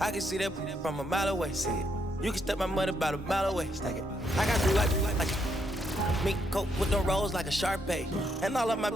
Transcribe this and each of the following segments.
I can see that from a mile away. See it. You can step my money about a mile away. Stack it. I got three like mink coat with the rolls like a Sharpay. And all of my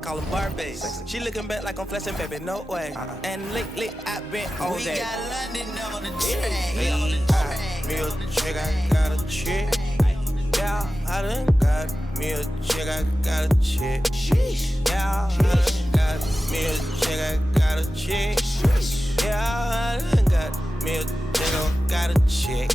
call them Barbies. She looking back like I'm flexing, baby, no way. And lately I've been all day. We got London on the train. Me a chick, I got a chick. Yeah, I done got me a chick, I got a chick. Yeah, I done got me a chick, I got a chick. Yeah, I done got me a chick, I got a chick.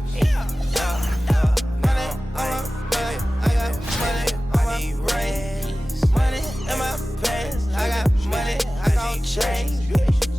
Money on my back, I got money on my brains. Money in my pants, I got money, I got change.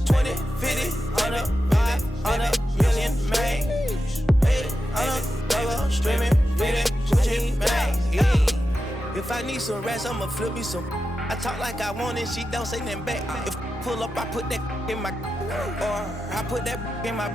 20, 50, 100, 500 million, man. I'm a double streaming, feeding, Gucci, man. If I need some rats, I'ma flip me some. I talk like I want it, she don't say nothing back. If pull up, I put that in my, or I put that in my.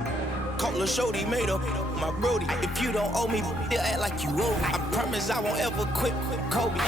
Call a shorty, made up my brody. If you don't owe me, they'll act like you owe me. I promise I won't ever quit Kobe.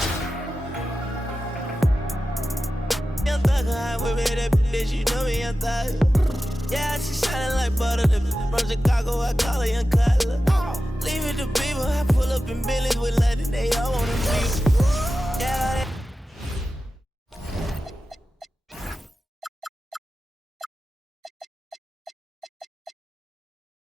Young thugger, I whip it, that bitch, you know me, young thugger. Yeah, she shining like butter. The from Chicago, I call her Young Cutler. Leave it to people, I pull up in Billy's with London, they all wanna be. Yeah,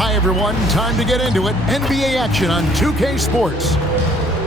Hi, everyone. Time to get into it. NBA action on 2K Sports.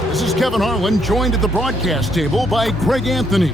This is Kevin Harlan, joined at the broadcast table by Greg Anthony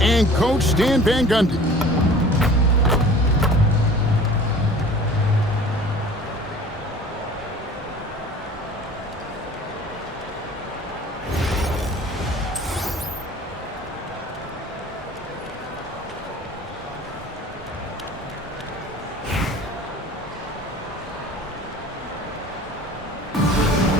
and Coach Stan Van Gundy.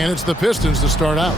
And it's the Pistons to start out.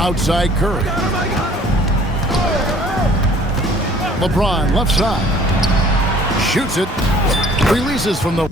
Outside Curry. LeBron left side. Shoots it. Releases from the...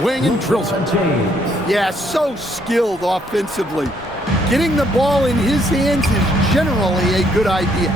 wing and drills it. Yeah, so skilled offensively. Getting the ball in his hands is generally a good idea.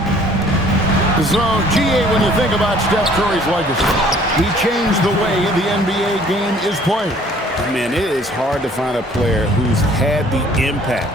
So, GA, when you think about Steph Curry's legacy, he changed the way the NBA game is played. Man, it is hard to find a player who's had the impact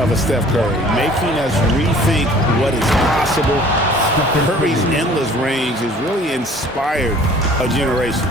of a Steph Curry, making us rethink what is possible. Curry's endless range has really inspired a generation.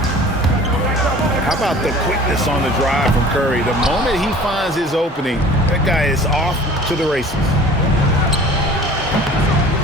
How about the quickness on the drive from Curry? The moment he finds his opening, that guy is off to the races.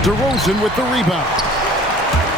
DeRozan with the rebound.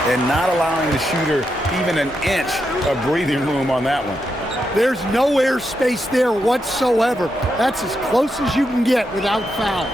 And not allowing the shooter even an inch of breathing room on that one. There's no air space there whatsoever. That's as close as you can get without foul.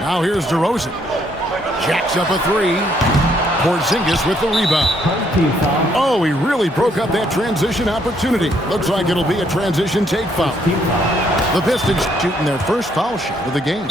Now here's DeRozan. Jacks up a three. Porzingis with the rebound. Oh, he really broke up that transition opportunity. Looks like it'll be a transition take foul. The Pistons shooting their first foul shot of the game.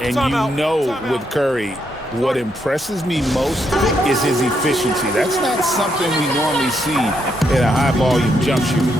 And you know with Curry, what impresses me most is his efficiency. That's not something we normally see in a high-volume jump shooter.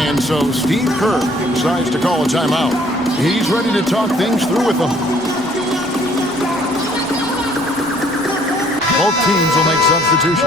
And so Steve Kerr decides to call a timeout. He's ready to talk things through with them. Both teams will make substitutions.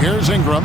Here's Ingram.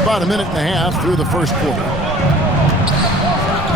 About a minute and a half through the first quarter.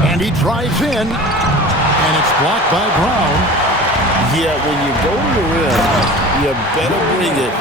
And he drives in, and it's blocked by Brown. Yeah, when you go to the rim, you better bring it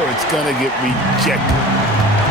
or it's going to get rejected.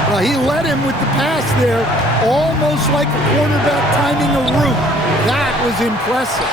Well, he led him with the pass there, almost like a quarterback timing a route. That was impressive.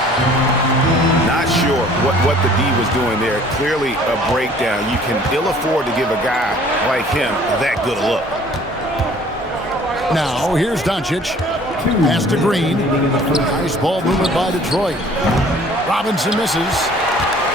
Not sure what the D was doing there. Clearly a breakdown. You can ill afford to give a guy like him that good a look. Now, here's Doncic. Pass to Green. Nice ball movement by Detroit. Robinson misses.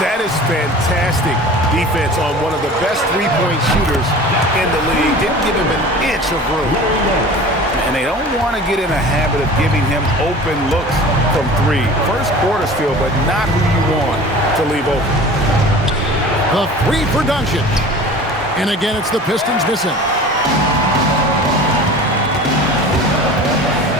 That is fantastic defense on one of the best three-point shooters in the league. Didn't give him an inch of room. And they don't want to get in a habit of giving him open looks from three. First quarter still, but not who you want to leave open. The three for Doncic. And again, it's the Pistons missing.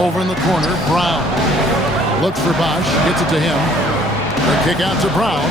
Over in the corner, Brown. Looks for Bosh, gets it to him. The kick out to Brown.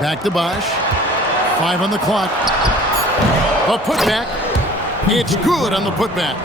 Back to Bosh. 5 on the clock. A putback. It's good on the putback.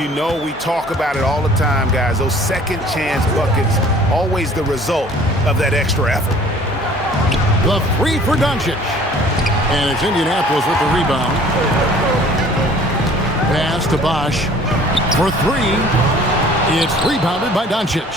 You know we talk about it all the time, guys. Those second chance buckets, always the result of that extra effort. The three for Doncic. And it's Indianapolis with the rebound. Pass to Bosh for three. It's rebounded by Doncic.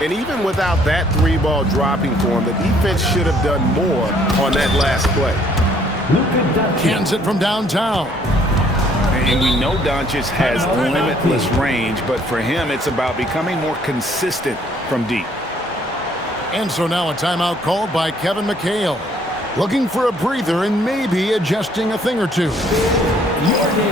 And even without that three ball dropping for him, the defense should have done more on that last play. Cans it from downtown. And we know Doncic has limitless range, but for him, it's about becoming more consistent from deep. And so now a timeout called by Kevin McHale. Looking for a breather and maybe adjusting a thing or two.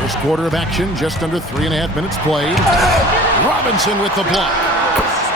First quarter of action, just under 3.5 minutes played. Robinson with the block.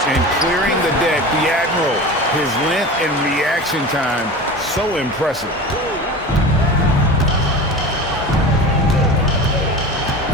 And clearing the deck, the Admiral, his length and reaction time, so impressive.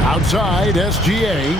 Outside, SGA.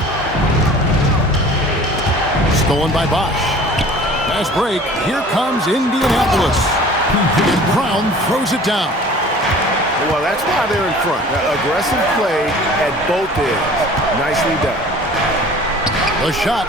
Stolen by Bosh. Fast break. Here comes Indianapolis. And Brown throws it down. Well, that's why they're in front. Aggressive play at both ends. Nicely done. The shot.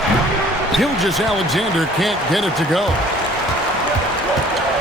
Gilgeous-Alexander can't get it to go.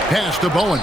Pass to Bowen.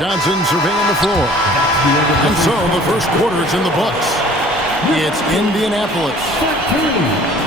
Johnson surveying the floor. And so the first quarter is in the books. It's Indianapolis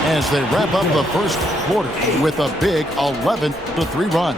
as they wrap up the first quarter with a big 11-3 run.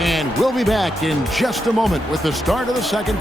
And we'll be back in just a moment with the start of the second.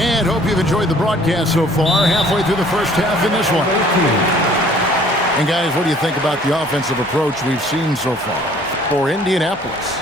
And hope you've enjoyed the broadcast so far. Halfway through the first half in this one. And guys, what do you think about the offensive approach we've seen so far for Indianapolis?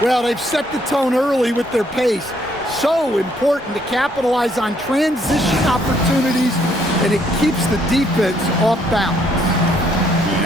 Well, they've set the tone early with their pace. So important to capitalize on transition opportunities, and it keeps the defense off balance.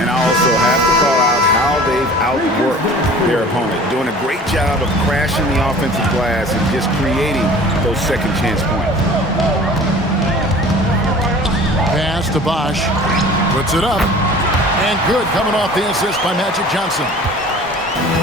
And I also have to call out how they've outworked their opponent, doing a great job of crashing the offensive glass and just creating those second chance points. Pass to Bosh. Puts it up. And good coming off the assist by Magic Johnson.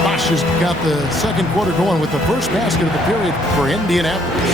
Bosh has got the second quarter going with the first basket of the period for Indianapolis.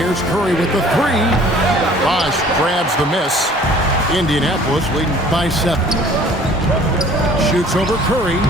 Here's Curry with the three. Bosh grabs the miss. Indianapolis leading by 7. Shoots over Curry.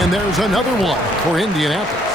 And there's another one for Indianapolis.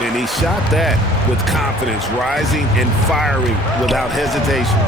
And he shot that with confidence, rising and firing without hesitation.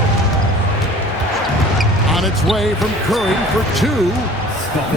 On its way from Curry for 2.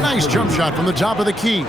Nice jump shot from the top of the key.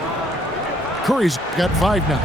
Curry's got 5 now.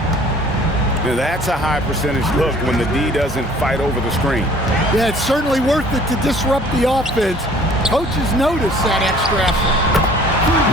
Now, that's a high percentage look when the D doesn't fight over the screen. Yeah, it's certainly worth it to disrupt the offense. Coaches notice that extra effort.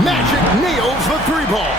Magic nails the three ball.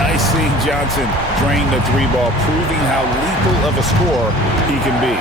Nice seeing Johnson drain the three ball, proving how lethal of a scorer he can be.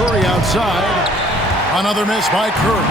Curry outside. Another miss by Curry.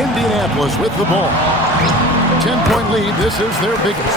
Indianapolis with the ball. 10-point lead. This is their biggest.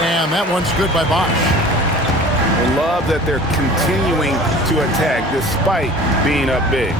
And that one's good by Bosh. I love that they're continuing to attack despite being up big.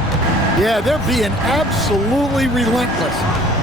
Yeah, they're being absolutely relentless,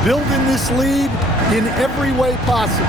building this lead in every way possible.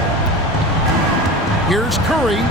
Here's Curry.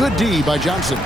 Good D by Johnson.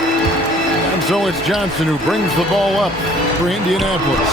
And so it's Johnson who brings the ball up for Indianapolis.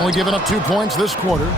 Only giving up 2 points this quarter.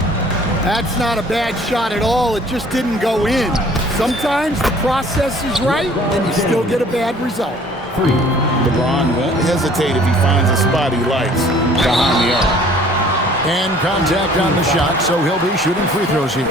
That's not a bad shot at all. It just didn't go in. Sometimes the process is right, and you still get a bad result. LeBron won't hesitate if he finds a spot he likes behind the arc. And contact on the shot, so he'll be shooting free throws here.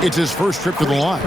It's his first trip to the line.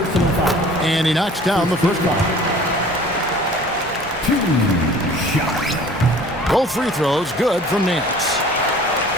And he knocks down the first one. Both free throws good from Nance.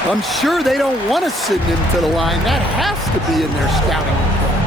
I'm sure they don't want to send him to the line. That has to be in their scouting report.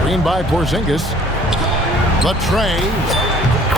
Screen by Porzingis. The tray.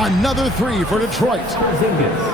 Another three for Detroit.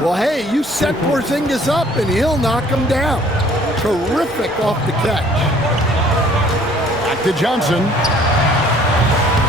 Well, hey, you set Porzingis up and he'll knock him down. Terrific off the catch. Back to Johnson.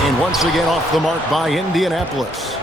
And once again off the mark by Indianapolis.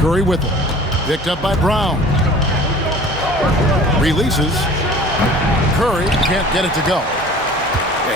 Curry with it. Picked up by Brown. Releases. Curry can't get it to go.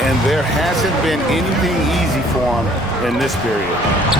And there hasn't been anything easy for him in this period.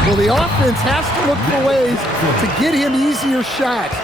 Well, the offense has to look for ways to get him easier shots,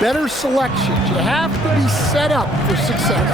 better selections. You have to be set up for success.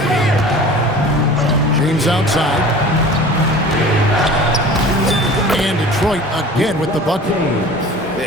James outside. And Detroit again with the bucket.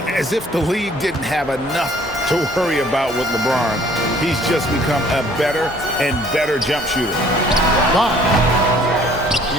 As if the league didn't have enough to worry about with LeBron. He's just become a better and better jump shooter.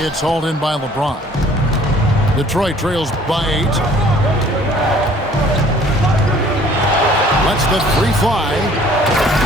It's hauled in by LeBron. Detroit trails by 8. Lets the three fly.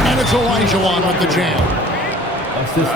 And it's Olajuwon with the jam.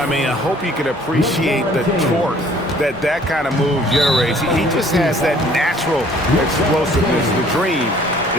I mean, I hope you can appreciate the torque that kind of move generates. He just has that natural explosiveness. The dream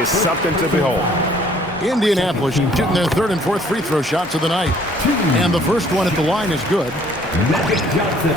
is something to behold. Indianapolis shooting their third and fourth free throw shots of the night. And the first one at the line is good.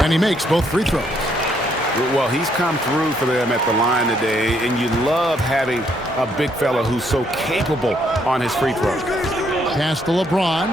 And he makes both free throws. Well, he's come through for them at the line today, and you love having a big fella who's so capable on his free throws. Pass to LeBron.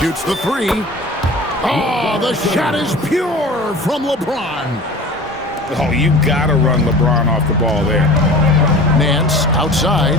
Shoots the three. Oh, the shot is pure from LeBron. Oh, you got to run LeBron off the ball there. Nance outside.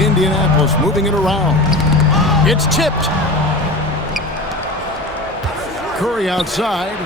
Indianapolis moving it around. It's tipped. Curry outside.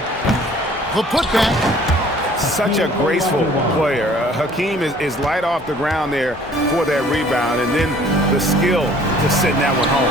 The putback. Such a graceful player. Hakeem is light off the ground there for that rebound, and then the skill to send that one home.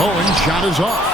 Bowen's shot is off.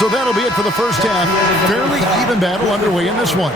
So that'll be it for the first half. Fairly even battle underway in this one.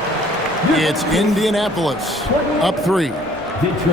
It's Indianapolis up 3.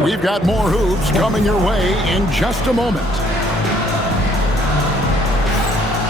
We've got more hoops coming your way in just a moment.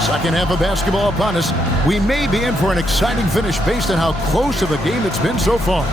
Second half of basketball upon us. We may be in for an exciting finish based on how close of a game it's been so far.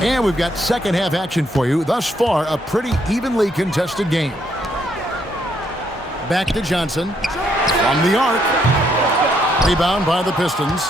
And we've got second half action for you. Thus far, a pretty evenly contested game. Back to Johnson. From the arc. Rebound by the Pistons.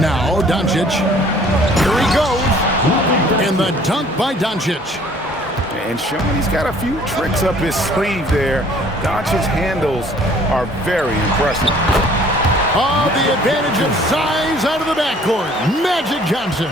Now Doncic. Here he goes. And the dunk by Doncic. And showing he's got a few tricks up his sleeve there. Doncic's handles are very impressive. Oh, the advantage of size out of the backcourt. Magic Johnson.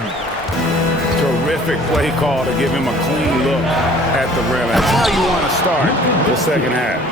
Terrific play call to give him a clean look at the rim. That's how you want to start the second half.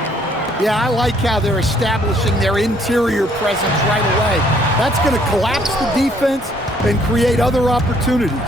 Yeah, I like how they're establishing their interior presence right away. That's going to collapse the defense and create other opportunities.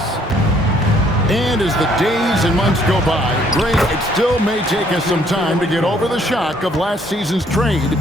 And as the days and months go by, Greg, it still may take us some time to get over the shock of last season's trade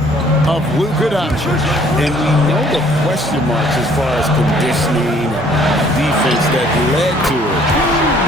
of Luka Doncic. And we know the question marks as far as conditioning and defense that led to it.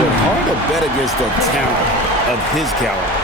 But hard to bet against the talent of his caliber.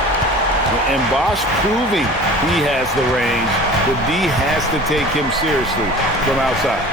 And Bosh proving he has the range, but D has to take him seriously from outside.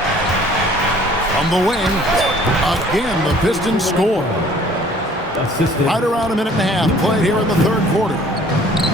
On the wing, again, the Pistons score. Right around a minute and a half played here in the third quarter.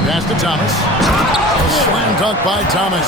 Pass to Thomas. A slam dunk by Thomas.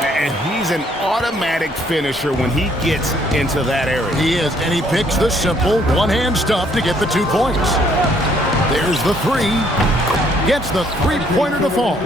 And he's an automatic finisher when he gets into that area. He is, and he picks the simple one-hand stuff to get the 2 points. There's the three. Gets the three-pointer to fall.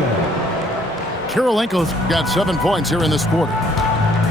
Kirilenko's got 7 points here in this quarter.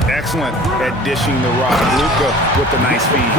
Excellent at dishing the rock. Luka with the nice feed.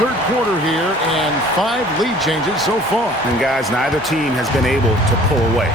Third quarter here and 5 lead changes so far. And guys, neither team has been able to pull away.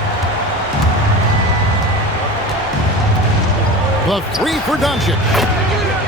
The three for Doncic.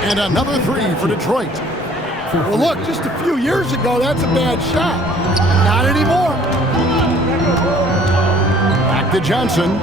And another three for Detroit. Well, look, just a few years ago, that's a bad shot. Not anymore. Back to Johnson.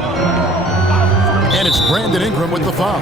And it's Brandon Ingram with the foul.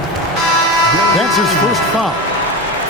That's his first foul.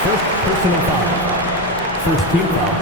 First personal foul. First team foul.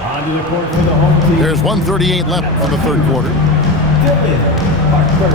Onto the court for the home team. There's 1:38 left in the third quarter. Dylan Harper.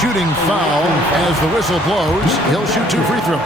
Shooting foul as the whistle blows. He'll shoot 2 free throws.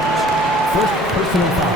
First personal foul.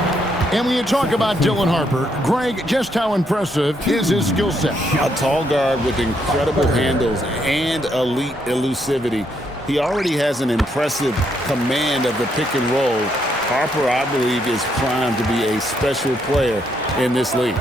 And when you talk about Dylan Harper, Greg, just how impressive is his skill set? A tall guard with incredible handles and elite elusivity. He already has an impressive command of the pick and roll. Harper, I believe, is primed to be a special player in this league.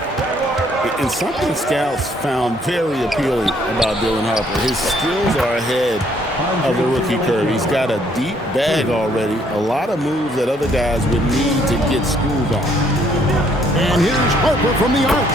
And something scouts found very appealing about Dylan Harper. His skills are ahead of the rookie curve. He's got a deep bag already. A lot of moves that other guys would need to get schooled on. And here's Harper from the arc.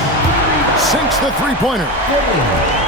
Sinks the three-pointer.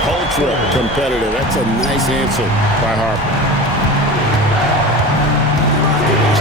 Ultra competitive. That's a nice answer by Harper.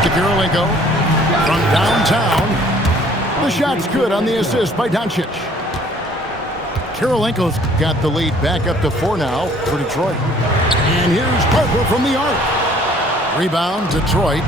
To Kirilenko from downtown. The shot's good on the assist by Doncic. Kirilenko's got the lead back up to 4 now for Detroit. And here's Harper from the arc. Rebound, Detroit.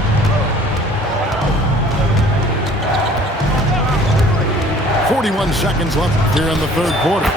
.41 seconds left here in the third quarter.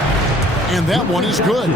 And that one is good.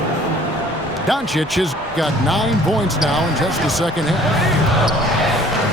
Doncic has got 9 points now in just the second half.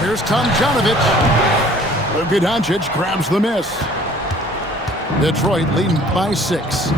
Here's Tomjanovich. Luka Doncic grabs the miss. Detroit leading by 6.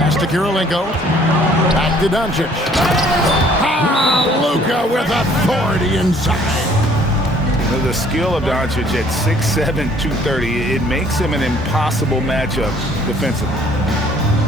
Pass to Kirilenko. Back to Doncic. Luka with authority inside. The skill of Doncic at 6'7", 230, it makes him an impossible matchup defensively.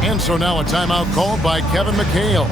And so now a timeout called by Kevin McHale.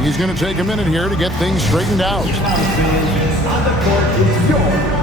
He's going to take a minute here to get things straightened out. On the court is yours.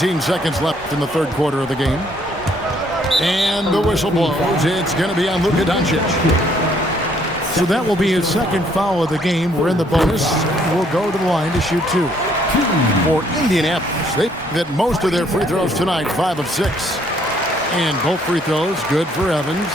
19 seconds left in the third quarter of the game. And the whistle blows. It's going to be on Luka Doncic. So that will be his second foul of the game. We're in the bonus. We'll go to the line to shoot 2. For Indianapolis, they hit most of their free throws tonight, 5 of 6. And both free throws good for Evans.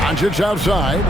Doncic outside.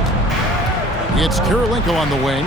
It's Kirilenko on the wing.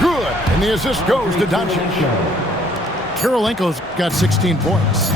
Good. And the assist goes to Doncic. Kirilenko's got 16 points.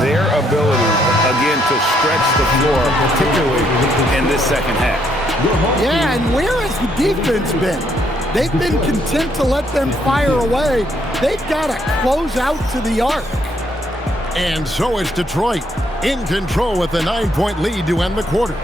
Their ability, again, to stretch the floor, particularly in this second half. Yeah, and where has the defense been? They've been content to let them fire away. They've got to close out to the arc. And so it's Detroit in control with a 9-point lead to end the quarter.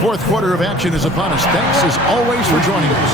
Fourth quarter of action is upon us. Thanks as always for joining us.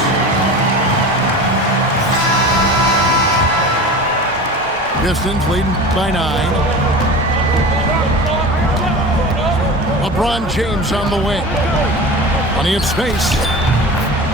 Pistons leading by 9. LeBron James on the wing. Plenty of space.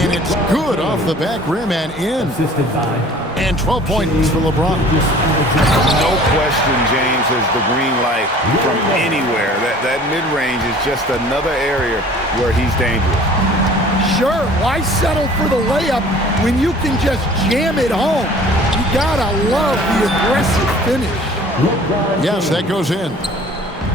And it's good off the back rim and in. Assisted by And 12 points for LeBron. No question, James has the green light from anywhere. That mid-range is just another area where he's dangerous. Sure, why settle for the layup when you can just jam it home? You gotta love the aggressive finish. Yes, that goes in.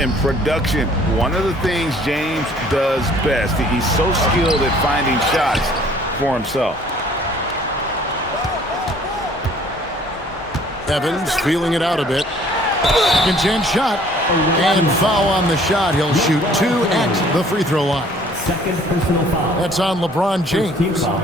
In production, one of the things James does best, he's so skilled at finding shots for himself. Evans feeling it out a bit. Second chance shot. And foul on the shot. He'll shoot 2 at the free throw line. second personal foul. That's on LeBron Team James. foul.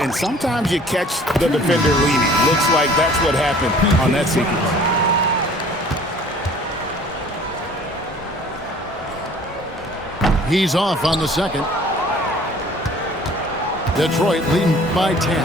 And sometimes you catch the defender leaning. Looks like that's what happened on that sequence. He's off on the second. Detroit leading by 10.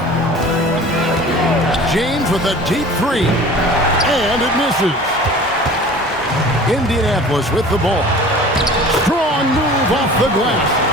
James with a deep 3. And it misses. Indianapolis with the ball. Strong move off the glass.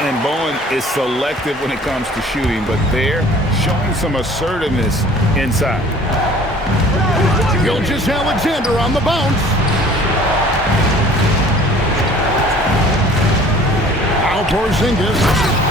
And Bowen is selective when it comes to shooting, but they're showing some assertiveness inside. Gilgeous-Alexander on the bounce. Now Porzingis.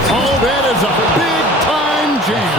Oh, that is a big-time jam.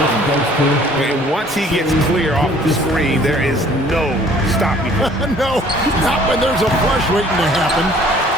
And once he gets clear off the screen, there is no stopping him. No, not when there's a flush waiting to happen.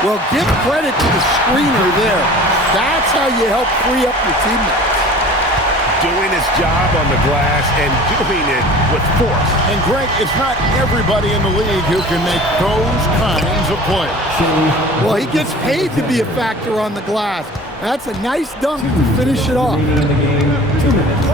Well, give credit to the screener there. That's how you help free up your teammates. Doing his job on the glass and doing it with force. And Greg, it's not everybody in the league who can make those kinds of plays. Well, he gets paid to be a factor on the glass. That's a nice dunk to finish it off. Remaining in the game, 2 minutes.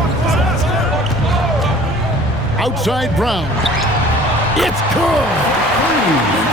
Outside Brown. It's good.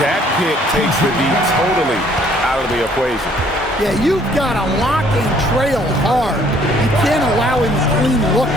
That pick takes the D totally out of the equation. Yeah, you've got to lock and trail hard. You can't allow him to clean look.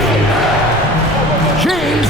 James.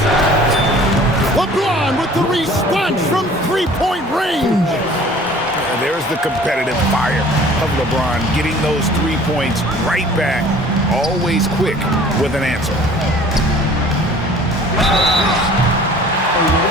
LeBron with the response from three-point range. And there's the competitive fire of LeBron, getting those 3 points right back, always quick with an answer.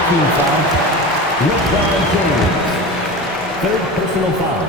Team foul. LeBron James. Third personal foul.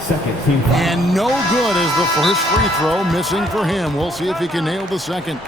Second team foul. And no good as the first free throw missing for him. We'll see if he can nail the second.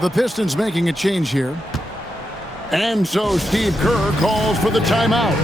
The Pistons making a change here. And so Steve Kerr calls for the timeout.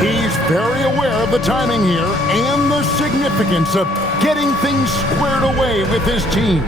He's very aware of the timing here and the significance of getting things squared away with his team.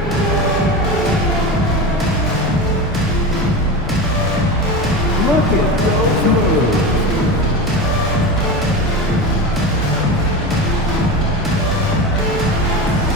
Look at those moves.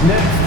Next.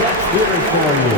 Let's hear it for you.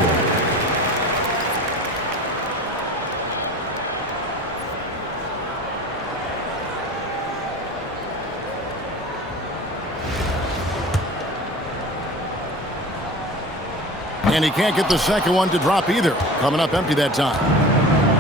And he can't get the second one to drop either. Coming up empty that time.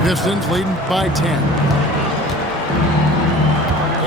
Pistons leading by 10.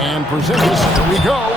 And Porzingis, here we go.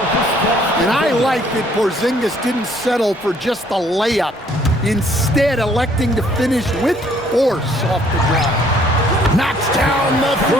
And I like that Porzingis didn't settle for just a layup, instead electing to finish with force off the drive. Knocks down the 3.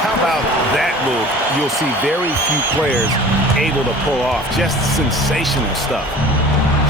How about that move? You'll see very few players able to pull off just sensational stuff.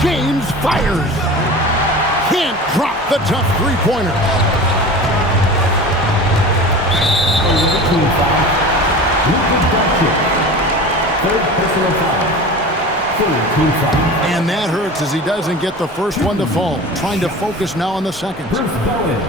James fires. Can't drop the tough three-pointer. Team foul. Luka Doncic. Third personal foul. Third team foul. And that hurts as he doesn't get the first one to fall. Trying to focus now on the second. Bruce Bowen.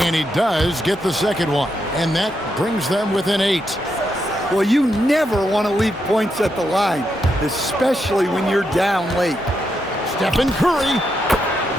And he does get the second one. And that brings them within 8. Well, you never want to leave points at the line, especially when you're down late. Stephen Curry.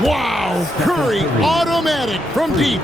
Wow, Curry automatic from deep.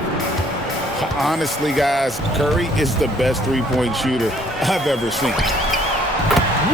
Honestly, guys, Curry is the best three-point shooter I've ever seen.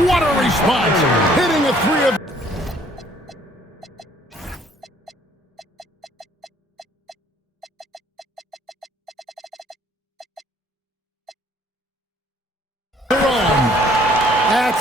What a response. Hitting a 3 of...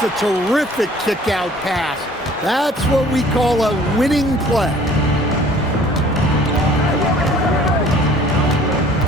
a terrific kick-out pass. That's what we call a winning play.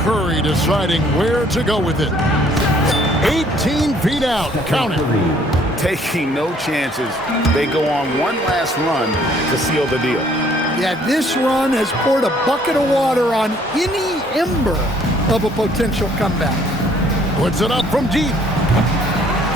Curry deciding where to go with it. 18 feet out. Count it. Taking no chances. They go on one last run to seal the deal. Yeah, this run has poured a bucket of water on any ember of a potential comeback. Puts it up from deep.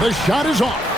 The shot is off.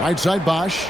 Right side Bosch.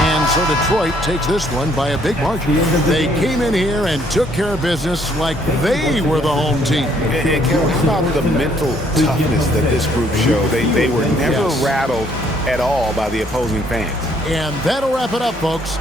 And so Detroit takes this one by a big margin. They came in here and took care of business like they were the home team. And Kevin, how about the mental toughness that this group showed? They were never rattled at all by the opposing fans. And that'll wrap it up, folks.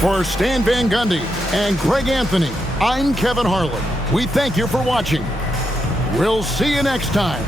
For Stan Van Gundy and Greg Anthony, I'm Kevin Harlan. We thank you for watching. We'll see you next time.